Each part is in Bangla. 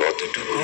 কতটুকু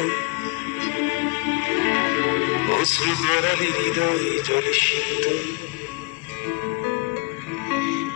অশ্রু গড়ালে হৃদয়ে জলে সিদ্ধ,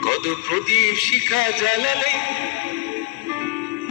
কত প্রদীপ শিখা জ্বালালে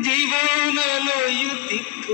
জীবন আলোয় উদ্দীপ্ত,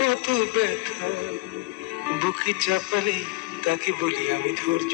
কত ব্যথা বুকে চাপালে তাকে বলি আমি ধৈর্য।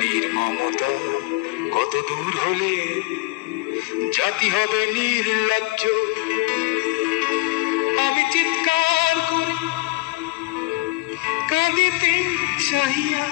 নির্মমতা কত দূর হলে জাতি হবে নির্লজ্জ, আমি চিৎকার করি কাঁদিতে চাহিয়া,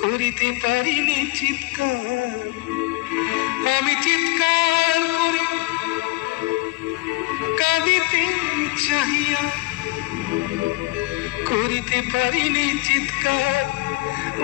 করিতে পারিনি চিৎকার, আমি চিৎকার করি কাঁদিতে চাহিয়া, করিতে পারিনি চিৎকার,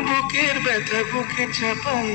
বুকের ব্যথা বুকে চাপায়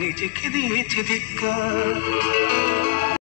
নিজেকে দিয়েছি ধিক্কার।